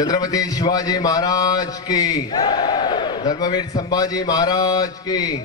छत्रपति शिवाजी महाराज की, धर्मवीर संभाजी महाराज की,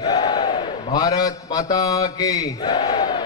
भारत माता की,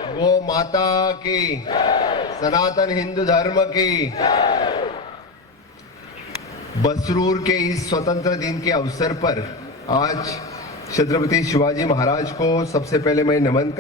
गो माता की, सनातन हिंदू धर्म की। बसरूर के इस स्वतंत्र दिन के अवसर पर आज छत्रपति शिवाजी महाराज को सबसे पहले मैं नमन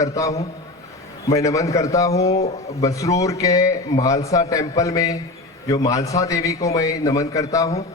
करता हूँ। बसरूर के महालसा टेम्पल में जो महालसा देवी को मैं नमन करता हूँ,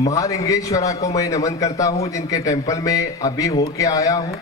महालिंगेश्वरा को मैं नमन करता हूँ जिनके टेम्पल में अभी होके आया हूँ।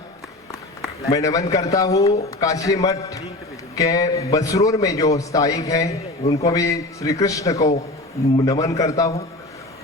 मैं नमन करता हूँ काशी मठ के बसरूर में जो स्थायिक हैं उनको भी श्री कृष्ण को नमन करता हूँ।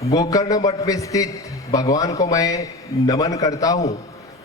गोकर्ण मठ में स्थित भगवान को मैं नमन करता हूँ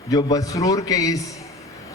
जो बसरूर के इस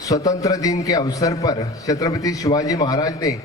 स्वतंत्र दिन के अवसर पर छत्रपति शिवाजी महाराज ने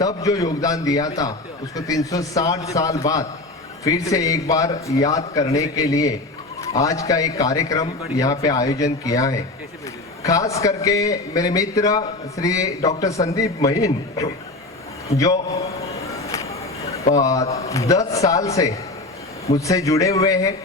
तब जो योगदान दिया था उसको 360 साल बाद फिर से एक बार याद करने के लिए आज का एक कार्यक्रम यहाँ पे आयोजन किया है। खास करके मेरे मित्र श्री डॉक्टर संदीप महीन जो 10 साल से मुझसे जुड़े हुए हैं।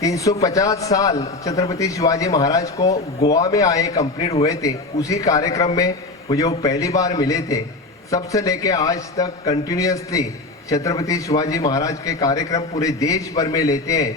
350 साल छत्रपति शिवाजी महाराज को गोवा में आए कंप्लीट हुए थे, उसी कार्यक्रम में मुझे वो पहली बार मिले थे। सबसे लेके आज तक कंटिन्यूअसली छत्रपति शिवाजी महाराज के कार्यक्रम पूरे देश भर में लेते हैं,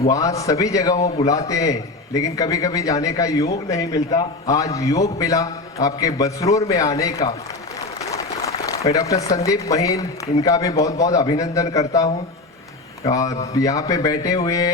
वहाँ सभी जगह वो बुलाते हैं, लेकिन कभी कभी जाने का योग नहीं मिलता। आज योग मिला आपके बसरूर में आने का। मैं डॉक्टर संदीप महीन इनका भी बहुत बहुत अभिनंदन करता हूँ। यहाँ पे बैठे हुए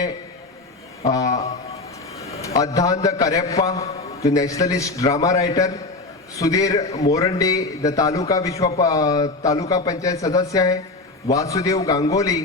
अद्धांत करेप्पा जो nationalist drama writer, Sudhir Morandi the taluka panchayat सदस्य हैं, वासुदेव गांगोली,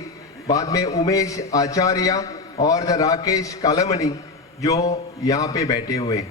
बाद में उमेश आचार्य और द राकेश कालमनी जो यहाँ पे बैठे हुए।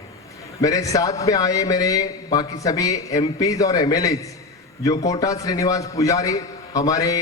मेरे साथ में आए मेरे बाकी सभी एमपीज और एमएलएज जो कोटा श्रीनिवास पुजारी हमारे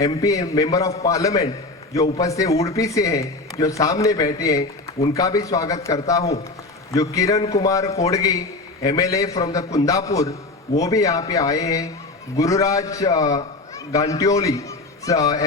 एमपी मेंबर ऑफ पार्लियामेंट जो उपस्थित उड़पी से हैं, जो सामने बैठे हैं, उनका भी स्वागत करता हूँ। जो Kiran Kumar Kodgi MLA from the Kundapur वो भी यहाँ पे आए हैं। Gururaj Gantiholi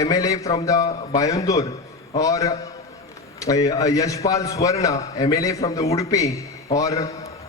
MLA from the Byndoor और Yashpal Suvarna MLA from the Udupi और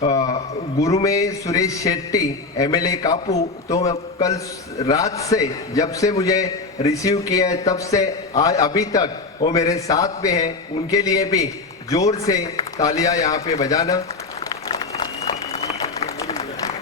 गुरुमे सुरेश शेट्टी एमएलए कापू। तो कल रात से जब से मुझे रिसीव किया है तब से आज अभी तक वो मेरे साथ में हैं, उनके लिए भी जोर से तालियां यहाँ पे बजाना।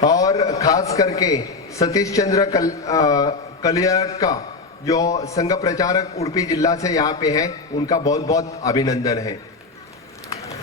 और खास करके सतीश चंद्र कलियार का जो संघ प्रचारक उड़पी जिला से यहाँ पे है, उनका बहुत बहुत अभिनंदन है।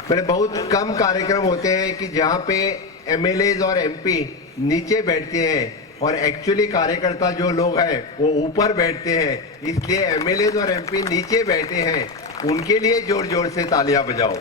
मेरे बहुत कम कार्यक्रम होते हैं कि जहाँ पे एमएलए और एमपी नीचे बैठते हैं और एक्चुअली कार्यकर्ता जो लोग हैं वो ऊपर बैठते हैं, इसलिए एमएलए और एमपी नीचे बैठे हैं, उनके लिए जोर जोर से तालियां बजाओ।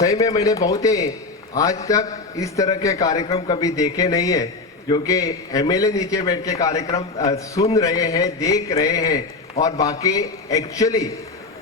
सही में मैंने बहुत ही आज तक इस तरह के कार्यक्रम कभी देखे नहीं है, जो कि एमएलए नीचे बैठ के कार्यक्रम सुन रहे हैं, देख रहे हैं और बाकी एक्चुअली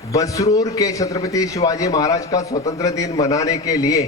बसरूर के छत्रपति शिवाजी महाराज का स्वतंत्र दिन मनाने के लिए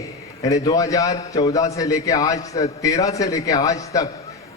यानी 2014 से लेके आज 13 से लेके आज तक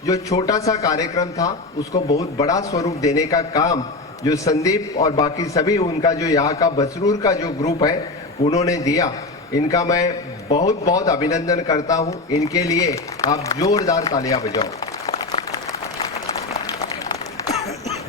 जो छोटा सा कार्यक्रम था उसको बहुत बड़ा स्वरूप देने का काम जो संदीप और बाकी सभी उनका जो यहाँ का बसरूर का जो ग्रुप है उन्होंने दिया, इनका मैं बहुत बहुत अभिनंदन करता हूं। इनके लिए आप जोरदार तालियां बजाओ।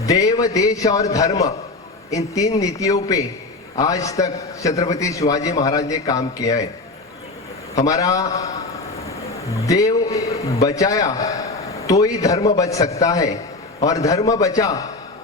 देव, देश और धर्म, इन तीन नीतियों पे आज तक छत्रपति शिवाजी महाराज ने काम किया है। हमारा देव बचाया तो ही धर्म बच सकता है और धर्म बचा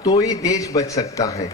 तो ही देश बच सकता है।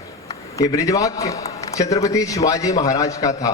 ये ब्रिजवाक्य छत्रपति शिवाजी महाराज का था,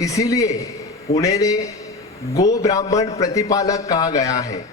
इसीलिए उन्हें गो ब्राह्मण प्रतिपालक कहा गया है।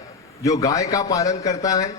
जो गाय का पालन करता है,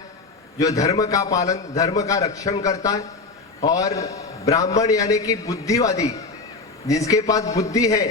जो धर्म का रक्षण करता है, और ब्राह्मण यानी कि बुद्धिवादी, जिसके पास बुद्धि है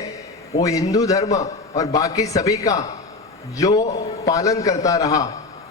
वो हिंदू धर्म और बाकी सभी का जो पालन करता रहा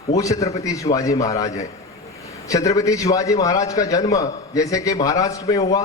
वो छत्रपति शिवाजी महाराज है। छत्रपति शिवाजी महाराज का जन्म जैसे कि महाराष्ट्र में हुआ,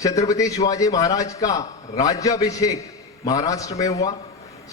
छत्रपति शिवाजी महाराज का राज्याभिषेक महाराष्ट्र में हुआ,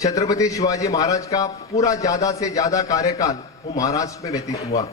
छत्रपति शिवाजी महाराज का पूरा ज्यादा से ज्यादा कार्यकाल वो महाराष्ट्र में व्यतीत हुआ।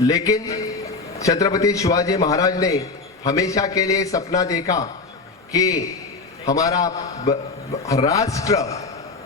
लेकिन छत्रपति शिवाजी महाराज ने हमेशा के लिए सपना देखा कि हमारा राष्ट्र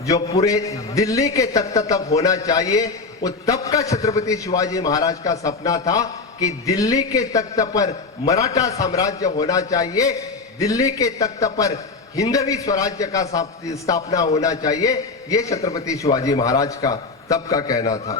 जो पूरे दिल्ली के तख्त तक होना चाहिए, वो तब का छत्रपति शिवाजी महाराज का सपना था कि दिल्ली के तख्त पर मराठा साम्राज्य होना चाहिए, दिल्ली के तख्त पर हिंदवी स्वराज्य का स्थापना होना चाहिए। ये छत्रपति शिवाजी महाराज का तब का कहना था।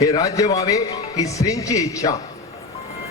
हे राज्य व्हावे ही श्रींची इच्छा,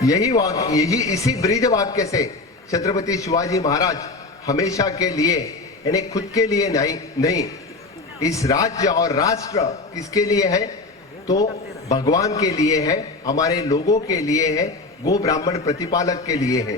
यही इसी ब्रीद वाक्य से छत्रपति शिवाजी महाराज हमेशा के लिए, यानी खुद के लिए नहीं, इस राज्य और राष्ट्र किसके लिए है? तो भगवान के लिए है, हमारे लोगों के लिए है, गो ब्राह्मण प्रतिपालक के लिए है।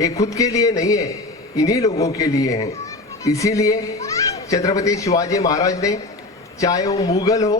ये खुद के लिए नहीं है, इन्हीं लोगों के लिए है। इसीलिए छत्रपति शिवाजी महाराज ने, चाहे वो मुगल हो,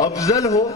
अफजल हो,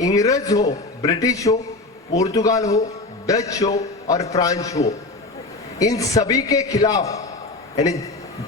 इंग्रज हो, ब्रिटिश हो, पुर्तगाल हो, डच हो और फ्रांस हो, इन सभी के खिलाफ, यानी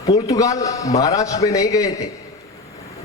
पुर्तगाल महाराष्ट्र में नहीं गए थे,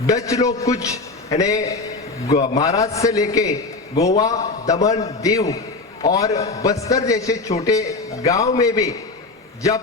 डच लोग कुछ यानी महाराष्ट्र से लेके गोवा, दमन, दीव और बस्तर जैसे छोटे गांव में भी जब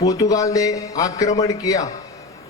पुर्तगाल ने आक्रमण किया,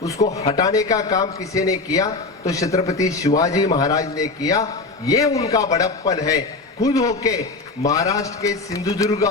उसको हटाने का काम किसी ने किया तो छत्रपति शिवाजी महाराज ने किया। ये उनका बड़प्पन है, खुद होके महाराष्ट्र के सिंधुदुर्ग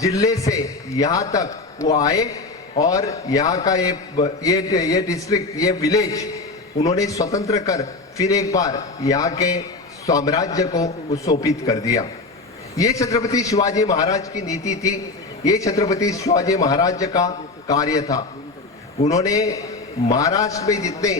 जिले से यहाँ तक वो आए और यहाँ का ये डिस्ट्रिक्ट, ये विलेज उन्होंने स्वतंत्र कर फिर एक बार यहाँ के साम्राज्य को सौंपित कर दिया। ये छत्रपति शिवाजी महाराज की नीति थी, ये छत्रपति शिवाजी महाराज का कार्य था। उन्होंने महाराष्ट्र में जितने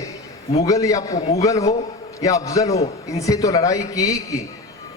मुगल हो या अफजल हो, इनसे तो लड़ाई की ही की,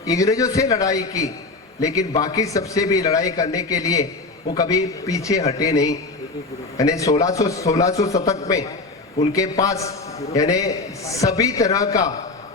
इंग्रेजों से लड़ाई की, लेकिन बाकी सबसे भी लड़ाई करने के लिए वो कभी पीछे हटे नहीं। यानी 1600 शतक में उनके पास यानी सभी तरह का,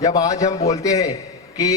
जब आज हम बोलते हैं कि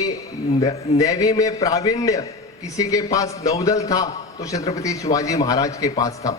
नेवी में प्रावीण्य किसी के पास नौदल था तो छत्रपति शिवाजी महाराज के पास था।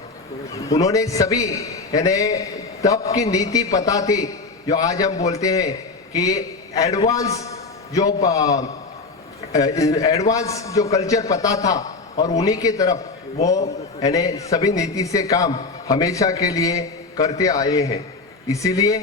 उन्होंने सभी यानी तब की नीति पता थी, जो आज हम बोलते हैं कि एडवांस जो कल्चर पता था, और उन्हीं के तरफ वो यानी सभी नीति से काम हमेशा के लिए करते आए हैं। इसीलिए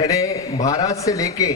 यानी महाराष्ट्र से लेके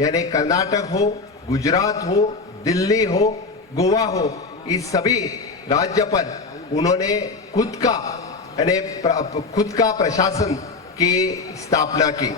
यानी कर्नाटक हो, गुजरात हो, दिल्ली हो, गोवा हो, इस सभी राज्य पर उन्होंने खुद का प्रशासन की स्थापना की।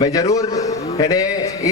मैं जरूर यानी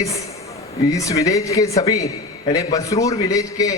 इस विलेज के सभी यानी बसरूर विलेज के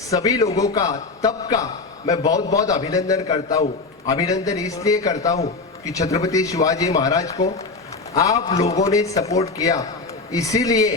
सभी लोगों का तब का मैं बहुत बहुत अभिनंदन करता हूँ। अभिनंदन इसलिए करता हूँ कि छत्रपति शिवाजी महाराज को आप लोगों ने सपोर्ट किया, इसीलिए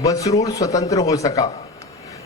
बसरूर स्वतंत्र हो सका।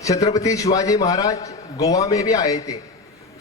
छत्रपति शिवाजी महाराज गोवा में भी आए थे।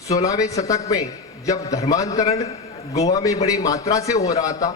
16वें शतक में जब धर्मांतरण गोवा में बड़ी मात्रा से हो रहा था,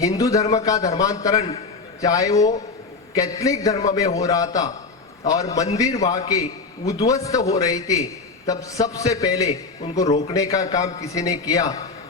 हिंदू धर्म का धर्मांतरण चाहे वो कैथलिक धर्म में हो रहा था और मंदिर वहां की उद्ध्वस्त हो रही थी, तब सबसे पहले उनको रोकने का काम किसी ने किया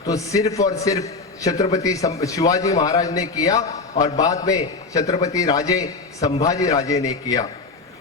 तो सिर्फ और सिर्फ छत्रपति शिवाजी महाराज ने किया, और बाद में छत्रपति राजे संभाजी राजे ने किया।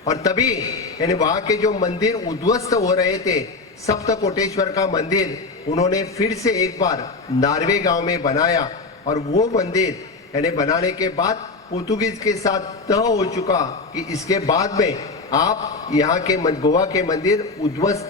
और तभी यानी वहां के जो मंदिर उद्ध्वस्त हो रहे थे, सप्तकोटेश्वर का मंदिर उन्होंने फिर से एक बार नार्वे गांव में बनाया, और वो मंदिर यानी बनाने के बाद पोर्तुगीज के साथ तय हो चुका कि इसके बाद में आप यहाँ के गोवा के मंदिर उद्ध्वस्त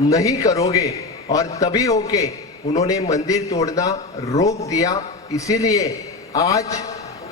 नहीं करोगे, और तभी होके उन्होंने मंदिर तोड़ना रोक दिया। इसीलिए आज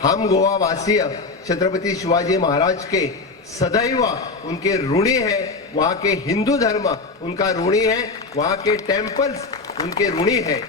हम गोवा वासी छत्रपति शिवाजी महाराज के सदैव उनके ऋणी है, वहाँ के हिंदू धर्म उनका ऋणी है, वहाँ के टेम्पल्स उनके ऋणी है।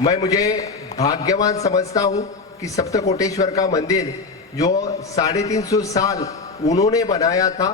मुझे भाग्यवान समझता हूँ कि सप्तकोटेश्वर का मंदिर जो 350 साल उन्होंने बनाया था,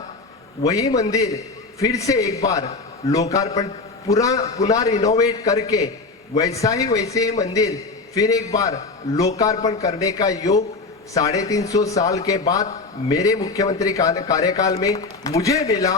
वही मंदिर फिर से एक बार लोकार्पण पुनः रिनोवेट करके वैसे ही मंदिर फिर एक बार लोकार्पण करने का योग 350 साल के बाद मेरे मुख्यमंत्री कार्यकाल में मुझे मिला।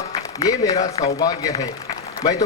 ये मेरा सौभाग्य है।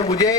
मुझे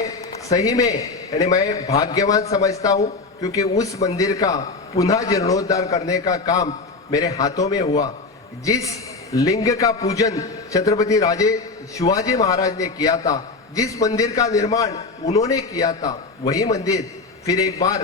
सही में यानी मैं भाग्यवान समझता हूँ, क्योंकि उस मंदिर का पुनः जीर्णोद्धार करने का काम मेरे हाथों में हुआ। जिस लिंग का पूजन छत्रपति राजे शिवाजी महाराज ने किया था, जिस मंदिर का निर्माण उन्होंने किया था वही मंदिर फिर एक बार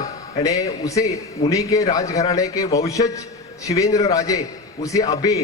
उसे उन्हीं के राजघराने के वंशज शिवेंद्र राजे उसे अभी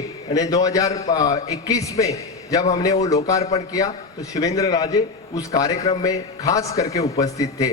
2021 में जब हमने वो लोकार्पण किया तो शिवेंद्र राजे उस कार्यक्रम में खास करके उपस्थित थे।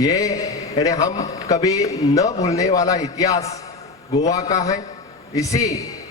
ये हम कभी न भूलने वाला इतिहास गोवा का है। इसी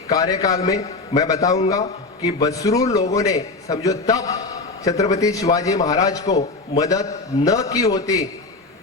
कार्यकाल में मैं बताऊंगा कि बसरूर लोगों ने समझो तब छत्रपति शिवाजी महाराज को मदद न की होती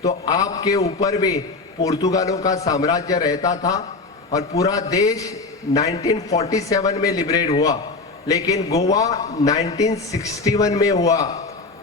तो आपके ऊपर भी पुर्तगालों का साम्राज्य रहता था और पूरा देश 1947 में लिबरेट हुआ, लेकिन गोवा 1961 में हुआ।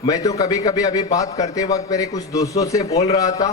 मैं तो कभी कभी अभी बात करते वक्त मेरे कुछ दोस्तों से बोल रहा था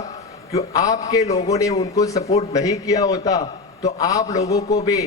कि आपके लोगों ने उनको सपोर्ट नहीं किया होता तो आप लोगों को भी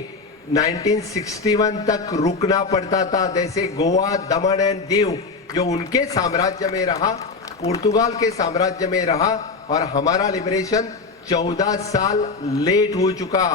1961 तक रुकना पड़ता था। जैसे गोवा, दमन एंड दीव जो उनके साम्राज्य में रहा, पुर्तगाल के साम्राज्य में रहा और हमारा लिबरेशन 14 साल लेट हो चुका।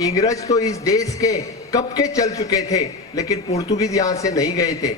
इंग्रज तो इस देश के कब के चल चुके थे, लेकिन पुर्तगीज यहां से नहीं गए थे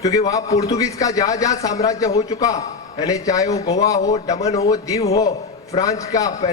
क्योंकि वहां पुर्तगीज का जहां जहां साम्राज्य हो चुका, यानी चाहे वो गोवा हो, दमन हो, दीव हो, फ्रांस का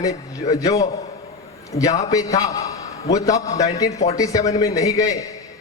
जो जहां पे था वो तब 1947 में नहीं गए।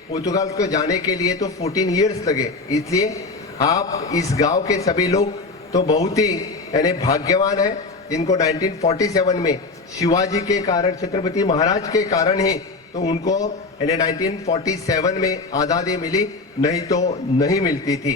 पुर्तगाल को जाने के लिए तो 14 इयर्स लगे। इसलिए आप इस गांव के सभी लोग तो बहुत ही भाग्यवान है जिनको 1947 में शिवाजी के कारण, छत्रपति महाराज के कारण ही तो उनको 1947 में आज़ादी मिली, नहीं तो नहीं मिलती थी।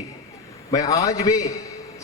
मैं आज भी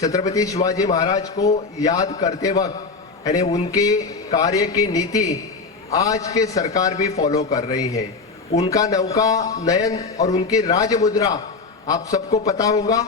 छत्रपति शिवाजी महाराज को याद करते वक्त उनके कार्य की नीति आज के सरकार भी फॉलो कर रही है। उनका नौका नयन और उनकी राज मुद्रा आप सबको पता होगा।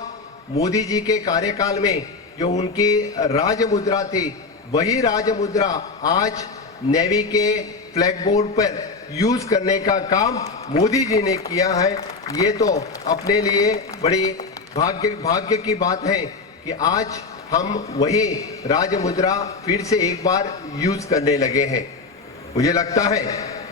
मोदी जी के कार्यकाल में जो उनकी राज मुद्रा थी वही राज मुद्रा आज नेवी के फ्लैग बोर्ड पर यूज करने का काम मोदी जी ने किया है। ये तो अपने लिए बड़ी भाग्य की बात है कि आज हम वही राज मुद्रा फिर से एक बार यूज करने लगे हैं। मुझे लगता है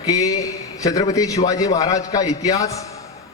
कि छत्रपति शिवाजी महाराज का इतिहास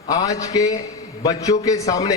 आज के बच्चों के सामने,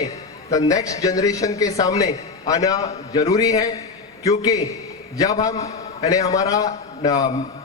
द नेक्स्ट जनरेशन के सामने आना जरूरी है, क्योंकि जब हम हमारा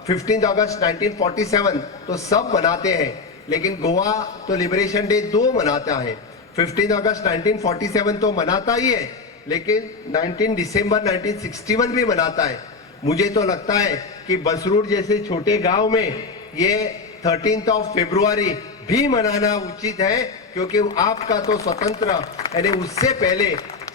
15 अगस्त 1947 तो सब मनाते हैं, लेकिन गोवा तो लिबरेशन डे 2 मनाता है। 15 अगस्त 1947 तो मनाता ही है, लेकिन 19 दिसंबर 1961 भी मनाता है। मुझे तो लगता है कि बसरूर जैसे छोटे गांव में ये 13 फरवरी भी मनाना उचित है, क्योंकि आपका तो स्वतंत्र उससे पहले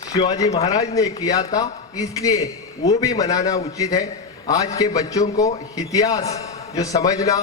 शिवाजी महाराज ने किया था, इसलिए वो भी मनाना उचित है। आज के बच्चों को इतिहास जो समझना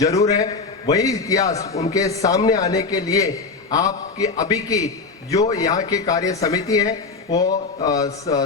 जरूर है, वही इतिहास उनके सामने आने के लिए आपकी अभी की जो यहाँ की कार्य समिति है वो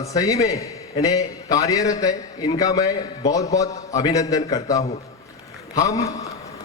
सही में कार्यरत है। इनका मैं बहुत बहुत अभिनंदन करता हूँ। हम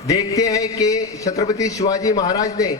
देखते हैं कि छत्रपति शिवाजी महाराज ने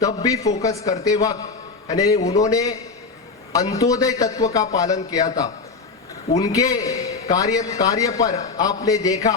तब भी फोकस करते वक्त उन्होंने अंत्योदय तत्व का पालन किया था। उनके कार्य पर आपने देखा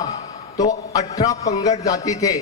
तो 18 पंगड़ जाति थे,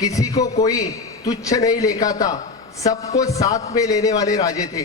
किसी को कोई तुच्छ नहीं लेखा था, सबको साथ में लेने वाले राजे थे,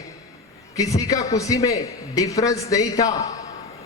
किसी का किसी में डिफरेंस नहीं था।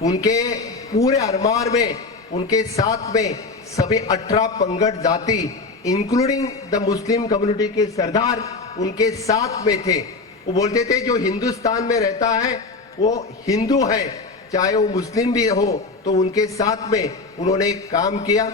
उनके पूरे अरमार में उनके साथ में सभी 18 पंगड़ जाति इंक्लूडिंग द मुस्लिम कम्युनिटी के सरदार उनके साथ में थे। वो बोलते थे जो हिंदुस्तान में रहता है वो हिंदू है, चाहे वो मुस्लिम भी हो, तो उनके साथ में उन्होंने काम किया।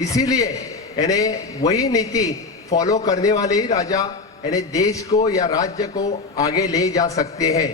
इसीलिए वही नीति फॉलो करने वाले ही राजा देश को या राज्य को आगे ले जा सकते हैं।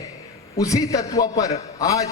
उसी तत्व पर आज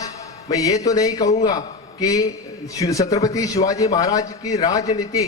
मैं ये तो नहीं कहूंगा कि छत्रपति शिवाजी महाराज की राजनीति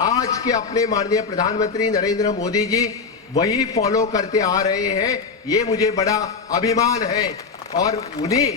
आज के अपने माननीय प्रधानमंत्री नरेंद्र मोदी जी वही फॉलो करते आ रहे हैं। ये मुझे बड़ा अभिमान है और उन्हीं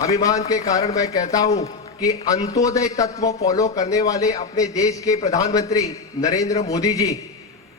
अभिमान के कारण मैं कहता हूं कि अंत्योदय तत्व फॉलो करने वाले अपने देश के प्रधानमंत्री नरेंद्र मोदी जी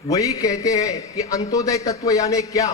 वही कहते हैं कि अंत्योदय तत्व यानी क्या?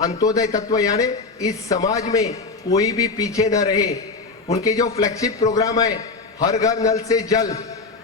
अंत्योदय तत्व यानी इस समाज में कोई भी पीछे न रहे। उनके जो फ्लैगशिप प्रोग्राम है, हर घर नल से जल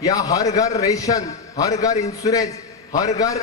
या हर घर रेशन, हर घर इंश्योरेंस, हर घर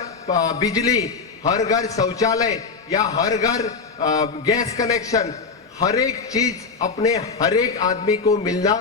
बिजली, हर घर शौचालय या हर घर गैस कनेक्शन, हर एक चीज अपने हर एक आदमी को मिलना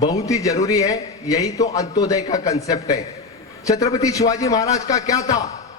बहुत ही जरूरी है। यही तो अंत्योदय का कंसेप्ट है। छत्रपति शिवाजी महाराज का क्या था?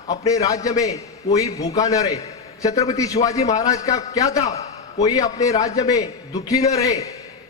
अपने राज्य में कोई भूखा न रहे। छत्रपति शिवाजी महाराज का क्या था? कोई अपने राज्य में दुखी न रहे।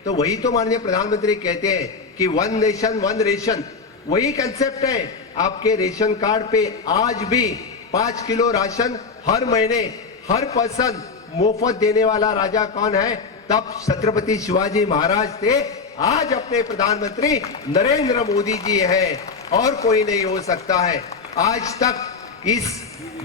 तो वही तो माननीय प्रधानमंत्री कहते हैं कि वन नेशन वन रेशन, वही कंसेप्ट है। आपके रेशन कार्ड पे आज भी 5 किलो राशन हर महीने हर पर्सन मुफ्त देने वाला राजा कौन है? तब छत्रपति शिवाजी महाराज थे। आज अपने प्रधानमंत्री नरेंद्र मोदी जी हैं और कोई नहीं हो सकता है। आज तक इस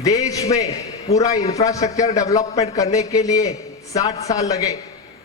देश में पूरा इंफ्रास्ट्रक्चर डेवलपमेंट करने के लिए 60 साल लगे।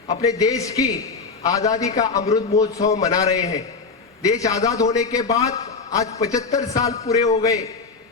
अपने देश की आजादी का अमृत महोत्सव मना रहे हैं। देश आजाद होने के बाद आज 75 साल पूरे हो गए।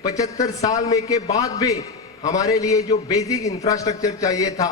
75 साल में के बाद भी हमारे लिए जो बेसिक इंफ्रास्ट्रक्चर चाहिए था,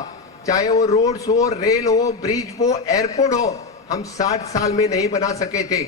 चाहे वो रोड्स हो, रेल हो, ब्रिज हो, एयरपोर्ट हो, हम 60 साल में नहीं बना सके थे।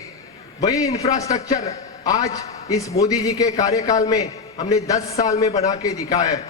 वही इंफ्रास्ट्रक्चर आज इस मोदी जी के कार्यकाल में हमने 10 साल में बना के दिखाया है।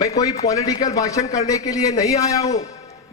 मैं कोई पॉलिटिकल भाषण करने के लिए नहीं आया हूं।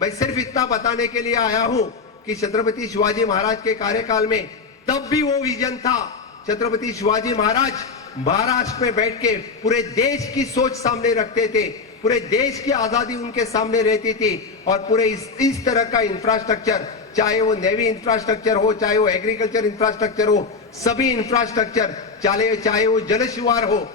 मैं सिर्फ इतना बताने के लिए आया हूं कि छत्रपति शिवाजी महाराज के कार्यकाल में तब भी वो विजन था। छत्रपति शिवाजी महाराज महाराष्ट्र में बैठ के पूरे देश की सोच सामने रखते थे। पूरे देश की आजादी उनके सामने रहती थी और पूरे इस तरह का इंफ्रास्ट्रक्चर, चाहे वो नेवी इंफ्रास्ट्रक्चर हो, चाहे वो एग्रीकल्चर इंफ्रास्ट्रक्चर हो, सभी इंफ्रास्ट्रक्चर, चाहे वो जलशिवार हो,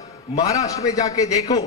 महाराष्ट्र में जाके देखो,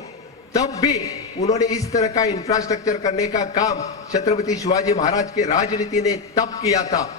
तब भी उन्होंने इस तरह का इंफ्रास्ट्रक्चर करने का काम छत्रपति शिवाजी महाराज के राजनीति ने तब किया था।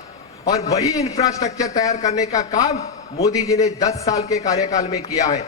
और वही इंफ्रास्ट्रक्चर तैयार करने का काम मोदी जी ने 10 साल के कार्यकाल में किया है।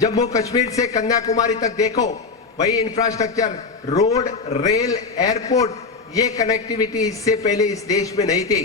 जम्मू कश्मीर से कन्याकुमारी तक देखो, वही इंफ्रास्ट्रक्चर, रोड, रेल, एयरपोर्ट, ये कनेक्टिविटी इससे पहले इस देश में नहीं थी।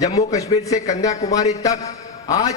जम्मू कश्मीर से कन्याकुमारी तक आज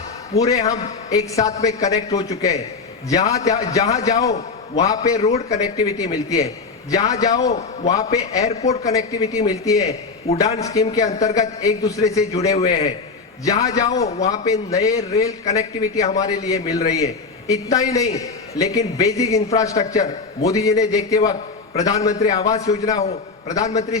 पूरे हम एक साथ में कनेक्ट हो चुके हैं। जहां जाओ वहां पे रोड कनेक्टिविटी मिलती है, जहां जाओ वहां पे एयरपोर्ट कनेक्टिविटी मिलती है। उड़ान स्कीम के अंतर्गत एक दूसरे से जुड़े हुए हैं। जहां जाओ वहां पे नए रेल कनेक्टिविटी हमारे लिए मिल रही है। इतना ही नहीं, लेकिन बेसिक इंफ्रास्ट्रक्चर मोदी जी ने देखते वक्त प्रधानमंत्री आवास योजना हो, प्रधानमंत्री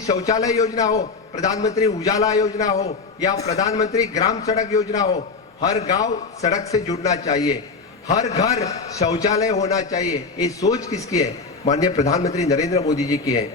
शौचालय योजना हो, प्रधानमंत्री उजाला योजना हो या प्रधानमंत्री ग्राम सड़क योजना हो, हर गांव सड़क से जुड़ना चाहिए, हर घर शौचालय होना चाहिए। ये सोच किसकी है? माननीय प्रधानमंत्री नरेंद्र मोदी जी की है।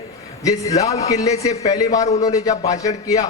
जिस लाल किले से पहली बार उन्होंने जब भाषण किया,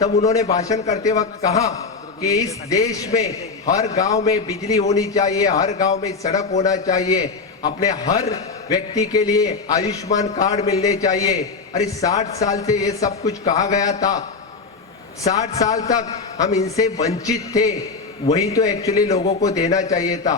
तब उन्होंने भाषण करते वक्त कहा कि इस देश में हर गांव में बिजली होनी चाहिए, हर गांव में सड़क होना चाहिए, अपने हर व्यक्ति के लिए आयुष्मान कार्ड मिलने चाहिए। अरे 60 साल से ये सब कुछ कहा गया था। 60 साल तक हम इनसे वंचित थे। वही तो एक्चुअली लोगों को देना चाहिए था।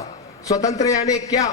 स्वतंत्र यानी क्या?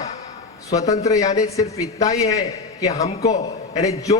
स्वतंत्र यानी सिर्फ इतना ही है कि हमको यानी जो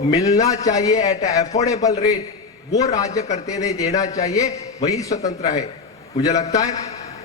मिलना चाहिए एट अफोर्डेबल रेट, वो राज्य करते नहीं देना चाहिए, वही स्वतंत्र है। मुझे लगता है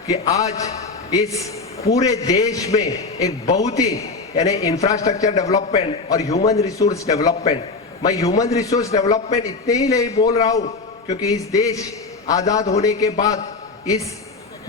कि आज इस पूरे देश में एक बहुत ही यानी इंफ्रास्ट्रक्चर डेवलपमेंट और ह्यूमन रिसोर्स डेवलपमेंट, मैं ह्यूमन रिसोर्स डेवलपमेंट इतने ही नहीं बोल रहा हूं क्योंकि इस देश आजाद होने के बाद इस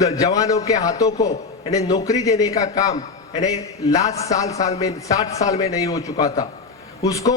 जवानों के हाथों को यानी नौकरी देने का काम यानी लास्ट साल में 60 साल में नहीं हो चुका था। उसको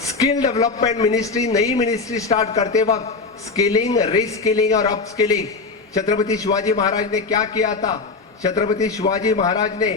स्किल डेवलपमेंट मिनिस्ट्री, नई मिनिस्ट्री स्टार्ट करते वक्त स्किलिंग, रीस्किलिंग और अपस्किलिंग, छत्रपति शिवाजी महाराज ने क्या किया था? छत्रपति शिवाजी महाराज ने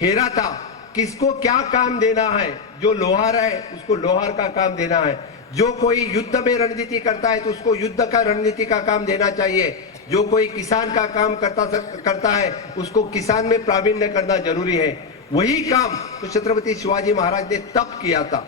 हेरा था किसको क्या काम देना है। जो लोहार है उसको लोहार का काम देना है, जो कोई युद्ध में रणनीति करता है तो उसको युद्ध का रणनीति का काम देना चाहिए, जो कोई किसान का काम करता है उसको किसान में प्रावीण्य करना जरूरी है। वही काम तो छत्रपति शिवाजी महाराज ने तब किया था।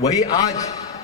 वही आज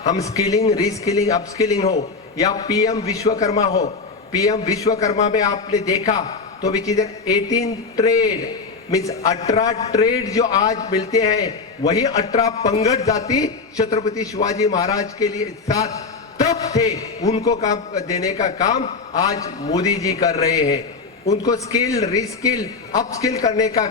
हम स्किलिंग, रीस्किलिंग, अपस्किलिंग हो या पीएम विश्वकर्मा हो, पीएम विश्वकर्मा में आपने देखा तो which is 18 trade means 18 trade जो आज मिलते हैं, वही 18 पंगड जाति छत्रपति शिवाजी महाराज के लिए साथ तब थे। उनको काम देने का काम आज मोदी जी कर रहे हैं। उनको स्किल, रीस्किल, अपस्किल करने का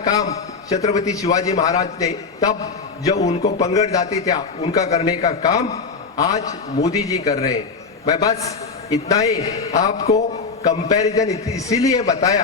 काम छत्रपति शिवाजी महाराज ने तब जो उनको पंगड जाति था उनका करने का काम आज मोदी जी कर रहे हैं। मैं बस इतना ही आपको कंपैरिजन इसीलिए बताया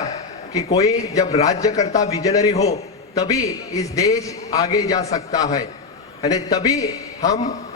कि कोई जब राज्यकर्ता विजनरी हो तभी इस देश आगे जा सकता है। यानी तभी हम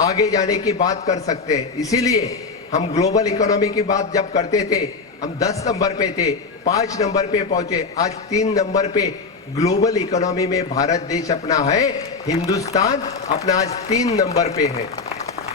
आगे जाने की बात कर सकते हैं। इसीलिए हम ग्लोबल इकोनॉमी की बात जब करते थे, हम 10 नंबर पे थे, 5 नंबर पे पहुंचे, आज 3 नंबर पे ग्लोबल इकोनॉमी में भारत देश अपना है, हिंदुस्तान अपना आज 3 नंबर पे है।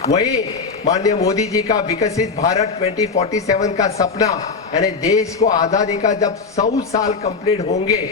वही माननीय मोदी जी का विकसित भारत 2047 का सपना, यानी देश को आजादी का जब 100 साल कंप्लीट होंगे,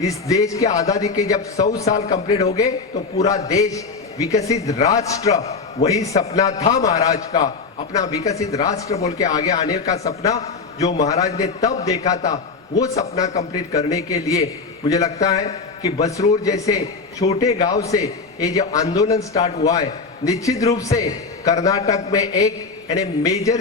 इस देश के आजादी के जब 100 साल कंप्लीट होंगे तो पूरा देश विकसित राष्ट्र, वही सपना था महाराज का, अपना विकसित राष्ट्र बोल के आगे आने का सपना जो महाराज ने तब देखा था, वो सपना कंप्लीट करने के लिए मुझे लगता है कि बसरूर जैसे छोटे गांव से ये जो आंदोलन स्टार्ट हुआ है, निश्चित रूप से कर्नाटक में एक मेजर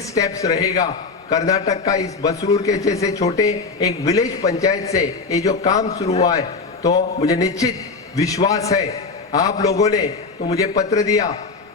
स्टेप्स रहेगा। कर्नाटक का इस बसरूर के जैसे छोटे एक विलेज पंचायत से ये जो काम शुरू हुआ है, तो मुझे निश्चित विश्वास है आप लोगों ने तो मुझे पत्र दिया,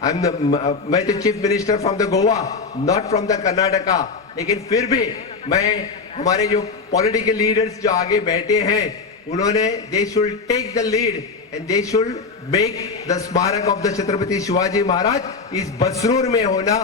मैं तो chief minister from the Goa, not from the Karnataka, लेकिन फिर भी मैं हमारे जो पॉलिटिकल लीडर्स जो आगे बैठे हैं, उन्होंने they should take the lead and they should make the smarak of the Chhatrapati Shivaji Maharaj इस बसरूर में होना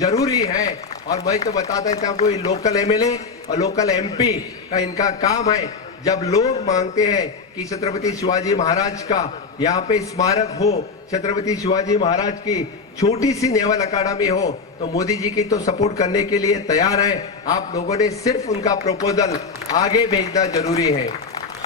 जरूरी है। और मैं तो बताता था आपको, लोकल एमएलए और लोकल एमपी का इनका काम है, जब लोग मांगते हैं कि छत्रपति शिवाजी महाराज का यहाँ पे स्मारक हो, छत्रपति शिवाजी महाराज की छोटी सी नेवल अकादमी हो, तो मोदी जी की तो सपोर्ट करने के लिए तैयार है। आप लोगों ने सिर्फ उनका प्रपोजल आगे भेजना जरूरी है।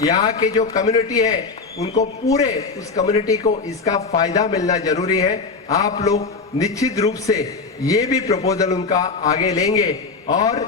यहाँ के जो कम्युनिटी है उनको पूरे उस कम्युनिटी को इसका फायदा मिलना जरूरी है। आप लोग निश्चित रूप से ये भी प्रपोजल उनका आगे लेंगे और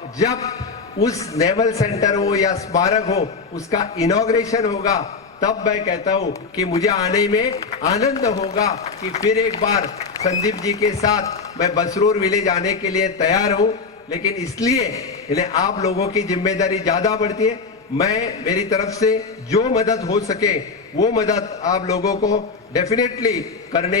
जब उस नेवल सेंटर हो या स्मारक हो उसका इनॉग्रेशन होगा, तब मैं कहता हूं कि मुझे आने में आनंद होगा कि फिर एक बार संदीप जी के साथ मैं बसरूर विलेज आने के लिए तैयार हूं। लेकिन इसलिए इन्हें आप लोगों की जिम्मेदारी ज्यादा बढ़ती है। मैं मेरी तरफ से जो मदद हो सके वो मदद आप लोगों को डेफिनेटली करने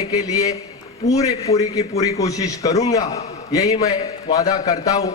के लिए पूरी की पूरी कोशिश करूंगा, यही मैं वादा करता हूं।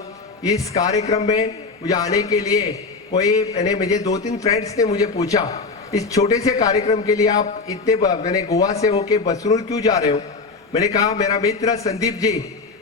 इस कार्यक्रम में मुझे आने के लिए कोई मुझे 2-3 फ्रेंड्स ने मुझे पूछा, इस छोटे से कार्यक्रम के लिए आप इतने मैंने गोवा से होके बसरूर क्यों जा रहे हो? मैंने कहा मेरा मित्र संदीप जी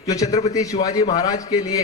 जो छत्रपति शिवाजी महाराज के लिए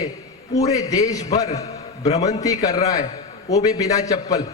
पूरे देश भर भ्रमंती कर रहा है, वो भी बिना चप्पल।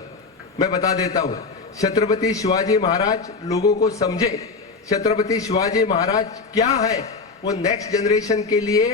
मैं बता देता हूँ, छत्रपति शिवाजी महाराज लोगों को समझे, छत्रपति शिवाजी महाराज क्या है वो नेक्स्ट जनरेशन के लिए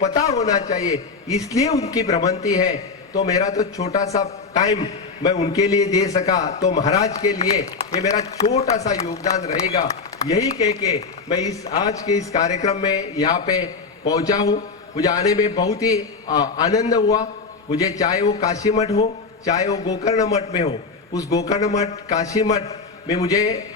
पता होना चाहिए, इसलिए उनकी भ्रमंती है। तो मेरा तो छोटा सा टाइम मैं उनके लिए दे सका, तो महाराज के लिए ये मेरा छोटा सा योगदान रहेगा। यही कह के मैं इस आज के इस कार्यक्रम में यहाँ पे पहुंचा हूँ। मुझे आने में बहुत ही आनंद हुआ। मुझे चाहे वो काशी मठ हो, चाहे वो गोकर्ण मठ में हो, उस गोकर्ण मठ काशी मठ में मुझे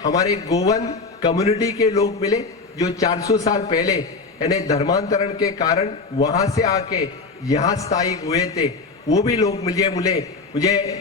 हमारे गोवन कम्युनिटी के लोग मिले जो 400 साल पहले यानी धर्मांतरण के कारण वहां से आके यहाँ स्थायी हुए थे, वो भी लोग मुझे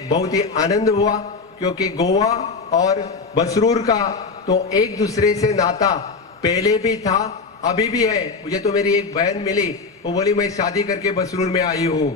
बहुत ही आनंद हुआ। क्योंकि गोवा और बसरूर का तो एक दूसरे से नाता पहले भी था, अभी भी है। मुझे तो मेरी एक बहन मिली, वो बोली मैं शादी करके बसरूर में आई हूँ।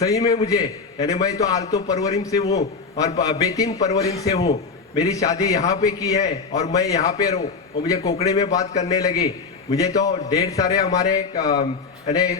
सही में मुझे यानी मैं तो आलतो परवरिम से हूँ और बेतिम परवरिम से हूँ, मेरी शादी यहाँ पे की है और मैं यहाँ पे रहूँ। और मुझे कोंकणी में बात करने लगी। मुझे तो ढेर सारे हमारे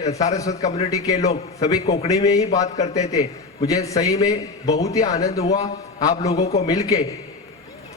सारस्वत कम्युनिटी के लोग सभी कोंकणी में ही बात करते थे। मुझे सही में बहुत ही आनंद हुआ आप लोगों को मिलके।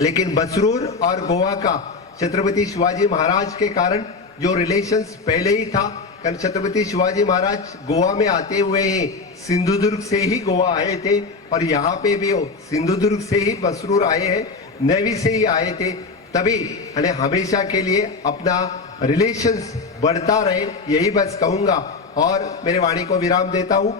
लेकिन बसरूर और गोवा का छत्रपति शिवाजी महाराज के कारण जो रिलेशंस पहले ही था, कारण छत्रपति शिवाजी महाराज गोवा में आते हुए ही सिंधुदुर्ग से ही गोवा आए थे और यहाँ पे भी सिंधुदुर्ग से ही बसरूर आए हैं, नेवी से ही आए थे। तभी हमेशा के लिए अपना रिलेशंस बढ़ता रहे, यही बस कहूंगा और मेरे वाणी को विराम देता हूं।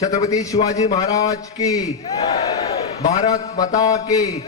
छत्रपति शिवाजी महाराज की, भारत माता की,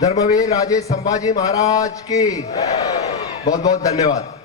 धर्मवीर राजे संभाजी महाराज की। बहुत बहुत धन्यवाद।